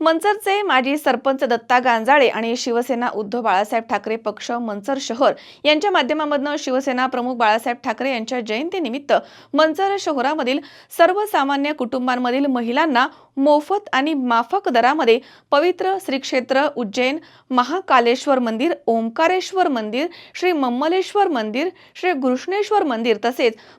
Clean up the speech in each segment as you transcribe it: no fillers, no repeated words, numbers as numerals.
मंचरचे माजी सरपंच दत्ता गांजाळे आणि शिवसेना उद्धव बाळासाहेब ठाकरे पक्ष मंचर शहर यांच्या माध्यमामधून शिवसेना प्रमुख बाळासाहेब ठाकरे यांच्या जयंतीनिमित्त मंचर शहरामधील सर्वसामान्य कुटुंबांमधील महिलांना मोफत आणि माफक दरामध्ये पवित्र श्री क्षेत्र उज्जैन महाकालेश्वर मंदिर, ओंकारेश्वर मंदिर, श्री मम्मलेश्वर मंदिर, श्री घृष्णेश्वर मंदिर तसेच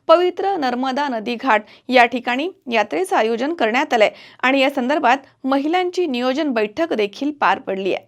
पवित्र नर्मदा नदी घाट या ठिकाणी यात्रेचं आयोजन करण्यात आलंय आणि या संदर्भात महिलांची नियोजन बैठक देखील पार पडली आहे।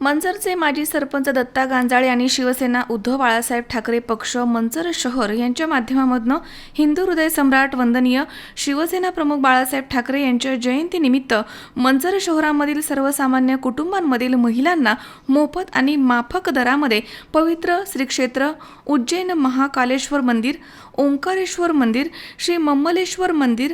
मंचरचे माजी सरपंच दत्ता गांजाळे आणि शिवसेना उद्धव बाळासाहेब ठाकरे पक्ष मंचर शहर यांच्या माध्यमामधून हिंदू हृदय सम्राट वंदनीय शिवसेना प्रमुख बाळासाहेब ठाकरे यांच्या जयंतीनिमित्त मंचर शहरामधील सर्वसामान्य कुटुंबांमधील महिलांना मोफत आणि माफक दरामध्ये पवित्र श्री क्षेत्र उज्जैन महाकालेश्वर मंदिर, ओंकारेश्वर मंदिर, श्री मम्मलेश्वर मंदिर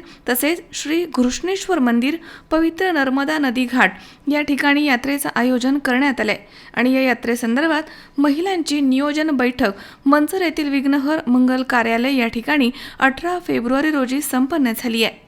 तसेच श्री घृष्णेश्वर मंदिर, पवित्र नर्मदा नदी घाट या ठिकाणी यात्रेचं आयोजन करण्यात आलंय आणि या यात्रेसंदर्भात महिलांची नियोजन बैठक मंचर येथील विघ्नहर मंगल कार्यालय या ठिकाणी 18 फेब्रुवारी रोजी संपन्न झाली आहे।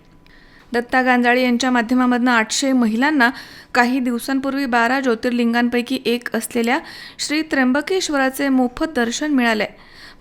दत्ता गांजाळे यांच्या माध्यमामधून 800 महिलांना काही दिवसांपूर्वी 12 ज्योतिर्लिंगांपैकी एक असलेल्या श्री त्र्यंबकेश्वराचे मोफत दर्शन मिळाले।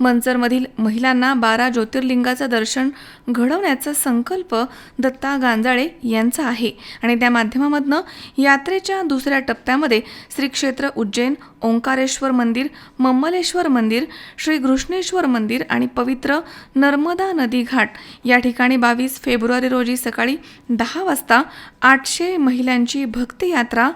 मंचरमधील महिलांना 12 ज्योतिर्लिंगाचं दर्शन घडवण्याचा संकल्प दत्ता गांजाळे यांचा आहे आणि त्या माध्यमामधून यात्रेच्या दुसऱ्या टप्प्यामध्ये श्री क्षेत्र उज्जैन, ओंकारेश्वर मंदिर, मम्मलेश्वर मंदिर, श्री घृष्णेश्वर मंदिर आणि पवित्र नर्मदा नदी घाट या ठिकाणी 22 फेब्रुवारी रोजी सकाळी 10 वाजता 800 महिलांची भक्ती यात्रा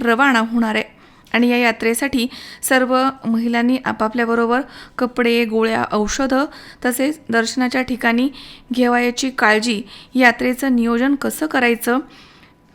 रवाना होणार आहे आणि या यात्रेसाठी सर्व महिलांनी आपापल्याबरोबर कपडे, गोळ्या, औषधं तसेच दर्शनाच्या ठिकाणी घेवायची काळजी, यात्रेचं नियोजन कसं करायचं,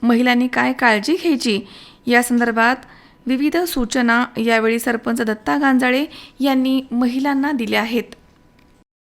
महिलांनी काय काळजी घ्यायची या संदर्भात विविध सूचना यावेळी सरपंच दत्ता गांजाळे यांनी महिलांना दिल्या आहेत।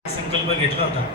संकल्प घेतला होता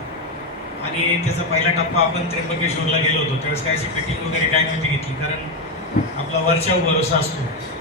आणि त्याचा पहिला टप्पा आपण त्र्यंबकेश्वरला गेलो होतो। त्यावेळेस काही मीटिंग वगैरे काय नव्हती घेतली, कारण आपला वरच्यावर भरोसा असतो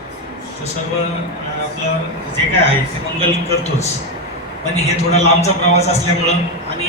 तर सर्व आपलं जे काय आहे ते मंगल करतोच, पण हे थोडा लांबचा प्रवास असल्यामुळं आणि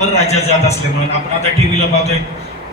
परराज्यात जात असल्यामुळं आपण आता टीव्हीला पाहतोय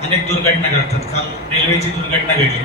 अनेक दुर्घटना घडतात। काल रेल्वेची दुर्घटना घडली।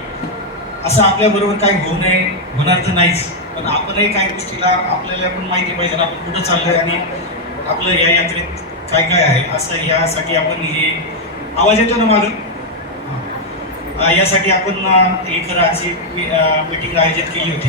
असं आपल्याबरोबर काही होऊ नये, होणार तर नाहीच, पण आपणही काही गोष्टीला आपल्याला पण माहिती पाहिजे ना आपण कुठं चाललोय आणि आपलं या यात्रेत काय काय आहे असं। यासाठी आपण हे आवाज येतो ना मागं, यासाठी आपण एक राहायची मीटिंग आयोजित केली होती।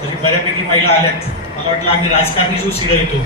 तरी बऱ्यापैकी महिला आल्यात। मला वाटलं आम्ही राजकारणीच उशिरा येतो,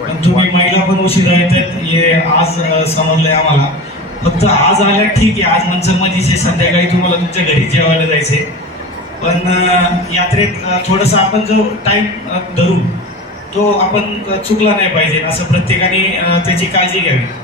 पण तुम्ही महिला पण उशिरा येतात हे आज समजलंय आम्हाला। फक्त आज आल्या ठीक आहे, आज मंचरमध्ये संध्याकाळी तुम्हाला तुमच्या घरी जेवायला जायचंय, पण यात्रेत थोडंसं आपण जो टाइम धरू तो आपण चुकला नाही पाहिजे असं प्रत्येकाने त्याची काळजी घ्यावी।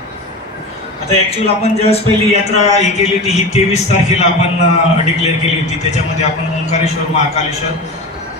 आता ॲक्च्युअल आपण ज्यावेळेस पहिली यात्रा ही केली होती ही 23 तारखेला आपण डिक्लेअर केली होती। त्याच्यामध्ये आपण ओंकारेश्वर, महाकालेश्वर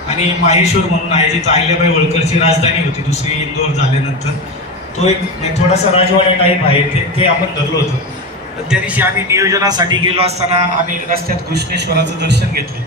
आणि माहेश्वर म्हणून आहे, जिथं अहिल्याबाई होळकरची राजधानी होती दुसरी इंदोर झाल्यानंतर, तो एक थोडासा राजवाडा टाईप आहे ते आपण धरलो होतो। तर त्या दिवशी आम्ही नियोजनासाठी गेलो असताना आम्ही रस्त्यात घृष्णेश्वराचं दर्शन घेतलं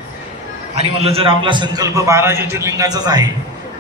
आणि म्हणलं जर आपला संकल्प 12 ज्योतिर्लिंगाचाच आहे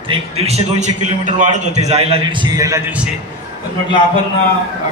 तर एक 150-200 किलोमीटर वाढत होते, जायला 150 यायला 150, पण म्हटलं आपण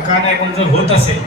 का नाही, पण जर होत असेल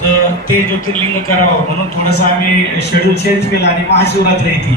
तर ते ज्योतिर्लिंग करावं म्हणून थोडंसं आम्ही शेड्यूल चेंज केला। आणि महाशिवरात्री येते,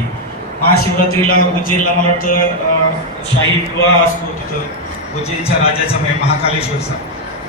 महाशिवरात्रीला उज्जैनला मला वाटतं शाही विवाह असतो तिथं उज्जैनच्या राजाचा महाकालेश्वरचा,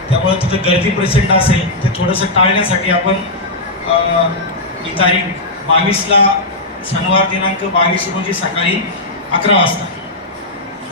त्यामुळे तिथं गर्दी प्रचंड असेल ते थोडंसं टाळण्यासाठी आपण ही तारीख 22ला शनिवार दिनांक 22 रोजी सकाळी 11 वाजता,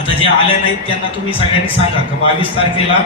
आता जे आल्या नाहीत त्यांना तुम्ही सगळ्यांनी सांगा का 22 तारखेला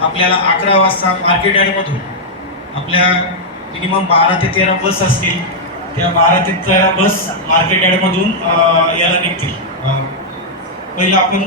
आपल्याला 11 वाजता मार्केट यार्डमधून आपल्या मिनिमम 12 ते 13 बस असतील, त्या 12 ते 13 बस मार्केट यार्डमधून याला निघतील। पहिलं आपण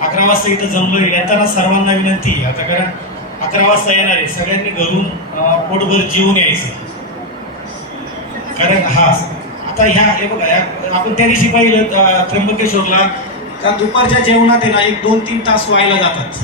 11 वाजता इथं जमलो, येताना सर्वांना विनंती आता, कारण 11 वाजता येणार आहे सगळ्यांनी घरून पोटभर जेवून यायचं, कारण आता हे बघा आपण त्या दिवशी पाहिलं त्र्यंबकेश्वरला त्या दुपारच्या जेवणात आहे ना 1-2-3 तास व्हायला जातात।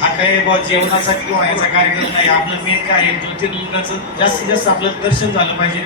हा काय जेवणाचा किंवा याचा कार्यक्रम नाही, आपलं मेन काय आहे ज्योतिर्लिंगाचं जास्तीत जास्त आपलं दर्शन झालं पाहिजे,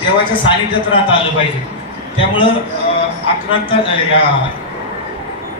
देवाच्या सानिध्यात राहता आलं पाहिजे। त्यामुळं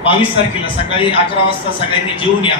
22 तारखेला सकाळी 11 वाजता सगळ्यांनी जेवून या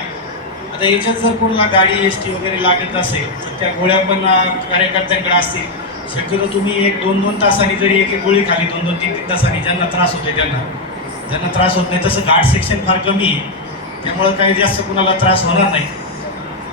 आता याच्यात जर कोणाला गाडी एस टी वगैरे लागत असेल तर त्या गोळ्या पण कार्यकर्त्यांकडे असतील. शक्यतो तुम्ही 1-2 तासांनी जरी एक गोळी खाली 2-2, 3-3 तासांनी ज्यांना त्रास होते ज्यांना त्रास होत नाही, तसं घाट सेक्शन फार कमी आहे त्यामुळं काही जास्त कुणाला त्रास होणार नाही.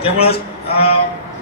त्यामुळं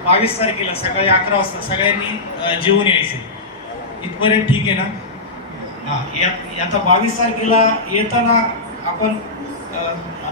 22 तारखेला सकाळी 11 वाजता सगळ्यांनी जेवून यायचं. इथपर्यंत ठीक आहे ना? हां, आता 22 तारखेला येताना आपण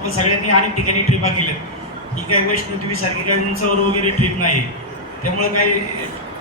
सगळ्यांनी अनेक ठिकाणी ट्रिपा केल्या. ही काही वैष्णोदेवीसारखी काही उंचावर वगैरे ट्रिप नाही, त्यामुळं काही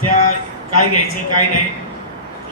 त्या काय घ्यायचं काय नाही.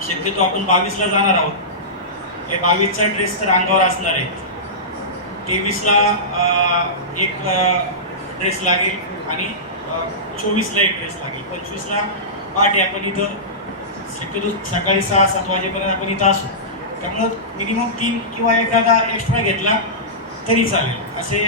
शक्यतो आपण 22ला जाणार आहोत. हे 22चा ड्रेस तर अंगावर असणार आहे. 23ला एक ड्रेस लागेल आणि 24ला एक ड्रेस लागेल. 25ला पहाटे आपण इथं शक्यतो सकाळी 6-7 वाजेपर्यंत आपण इथं असू. त्यामुळं मिनिमम 3 किंवा एखादा एक्स्ट्रा घेतला तरी चालेल. असे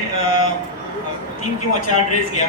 3 किंवा 4 ड्रेस घ्या.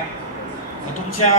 तुमच्या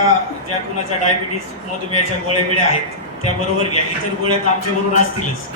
ज्या कुणाच्या डायबिटीस मधुमेहाच्या गोळ्या बिळ्या आहेत त्याबरोबर घ्या. इतर गोळ्या तर आमच्याबरोबर असतीलच.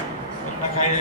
काय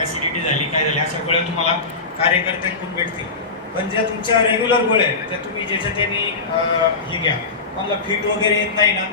ॲसिडिटी झाली काय झाली अशा गोळ्या तुम्हाला कार्यकर्त्यांकडून भेटतील. पण ज्या तुमच्या रेग्युलर गोळ्या आहेत त्या तुम्ही ज्याच्या त्यांनी हे घ्या. मला फिट वगैरे येत नाही ना,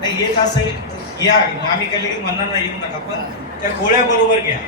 नाही येत असेल या, आम्ही काही म्हणणार नाही येऊ नका, पण त्या गोळ्या बरोबर घ्या.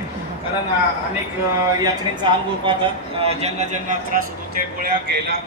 कारण अनेक यात्रेचा अनुभव पाहतात, ज्यांना त्रास होतो त्या गोळ्या घ्यायला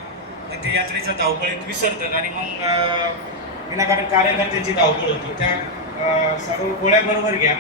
ते यात्रेचा धावपळीत विसरतात आणि मग विनाकारण कार्यकर्त्यांची धावपळ होती. त्या सर्व गोळ्या बरोबर घ्या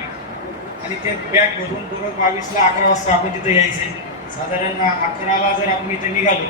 आणि ते बॅग भरून बरोबर 22ला 11 वाजता आपण तिथं यायचे. साधारण 11ला जर आपण इथं निघालो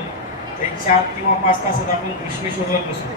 तर 4 किंवा 5 तासात आपण कृष्णेश्वरवर बसू.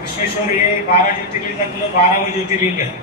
कृष्णेश्वर हे 12 ज्योतिर्लिंगातलं 12वं ज्योतिर्लिंग आहे.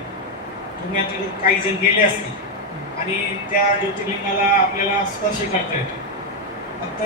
तुम्ही आता काही जण गेले असतील आणि त्या ज्योतिर्लिंगाला आपल्याला स्पर्श करता येतो. फक्त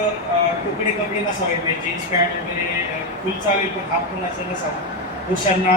टोपडी कपडे नसावे, म्हणजे जीन्स पॅन्ट वगैरे फुल चालेल पण हाफ कोणाचं नसावं. पुरुषांना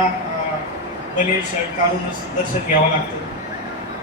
बनियन शर्ट काढूनच दर्शन घ्यावं लागतं.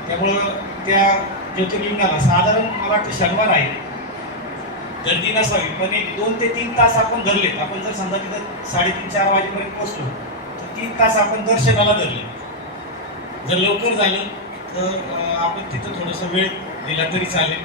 त्यामुळं त्या ज्योतिर्लिंगाला साधारण मला वाटतं शनिवार आहे गर्दी नसावी, पण 1-2 ते 3 तास आपण धरलेत. आपण जर समजा तिथं 3:30-4 वाजेपर्यंत पोहोचलो तर 3 तास आपण दर्शनाला धरले. जर लवकर झालं तर आपण तिथं थोडंसं वेळ दिला तरी चालेल.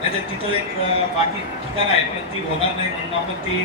नाहीतर तिथं एक बाकी ठिकाण आहे पण ती होणार नाही म्हणून आपण ती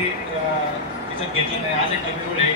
तिथं घेतलं नाही. आज एक वेळ आहे,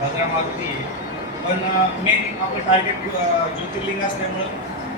भद्रा मारुती आहे, पण मेन आपलं टार्गेट ज्योतिर्लिंग असल्यामुळं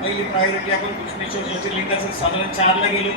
पहिली प्रायोरिटी आपण कृष्णेश्वर ज्योतिर्लिंगाचं साधारण 4ला गेलो.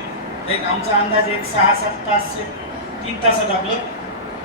एक आमचा अंदाज एक 6-7 तास 3 तासात आपलं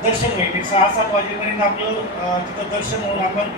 दर्शन होईल. 6-7 वाजेपर्यंत आपलं तिथं दर्शन होऊन आपण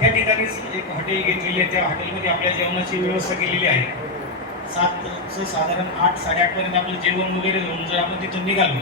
त्या ठिकाणीच एक हॉटेल घेतलेली आहे. त्या हॉटेलमध्ये आपल्या जेवणाची व्यवस्था केलेली आहे. 7चं साधारण 8-8:30 पर्यंत आपलं जेवण वगैरे घेऊन जर आपण तिथून निघालो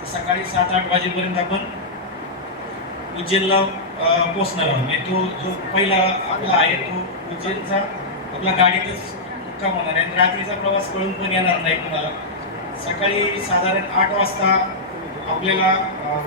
तर सकाळी 7-8 वाजेपर्यंत आपण उज्जैनला पोचणार आहोत. म्हणजे तो जो पहिला आपला आहे तो उज्जैनचा आपला गाडीतच मुक्काम होणार आहे. रात्रीचा प्रवास कळून पण येणार नाही कुणाला. सकाळी साधारण 8 वाजता आपल्याला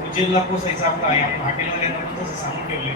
उज्जैनला पोचायचं आपलं आहे. आपण हॉटेलवाल्यांना पण तसं सांगून ठेवले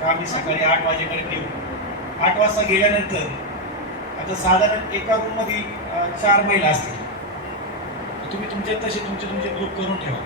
का आम्ही सकाळी 8 वाजेपर्यंत येऊ. 8 वाजता गेल्यानंतर आता साधारण एका रूममध्ये 4 महिला असतील. तुम्ही तुमच्यात तसे तुमचे ग्रुप करून ठेवा.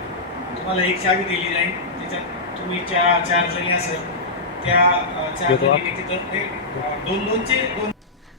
तुम्हाला एक चावी दिली जाईल, त्याच्यात तुम्ही 4 जणी असेल त्या 4 जणी तिथं 2-2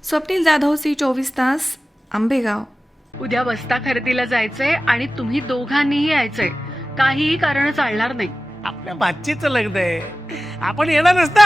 स्वप्नील जाधव, C24 तास, आंबेगाव. उद्या बस्ता खरेदीला जायचंय आणि तुम्ही दोघांनीही यायचंय. काहीही कारण चालणार नाही. आपल्या बातचीचं लग्न आहे, आपण येणार नसता.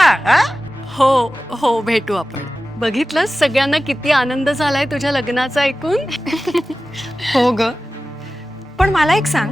हो भेटू आपण. बघितलंस सगळ्यांना किती आनंद झालाय तुझ्या लग्नाचा ऐकून. हो ग, पण मला एक सांग,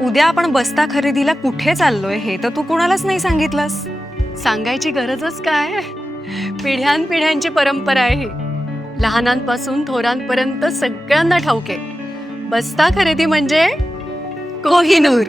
उद्या आपण बस्ता खरेदीला कुठे चाललोय हे तर तू कुणालाच नाही सांगितलंस. सांगायची गरजच काय, पिढ्यानपिढ्यांची परंपरा आहे ही. लहानांपासून थोरांपर्यंत सगळ्यांना ठाऊक आहे, बस्ता खरेदी म्हणजे कोहिनूर.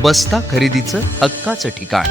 बस्ता खरेदीचं हक्काचं ठिकाण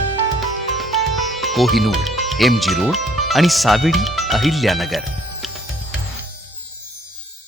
कोहिनूर, MG रोड आणि सावेडी, अहिल्यानगर.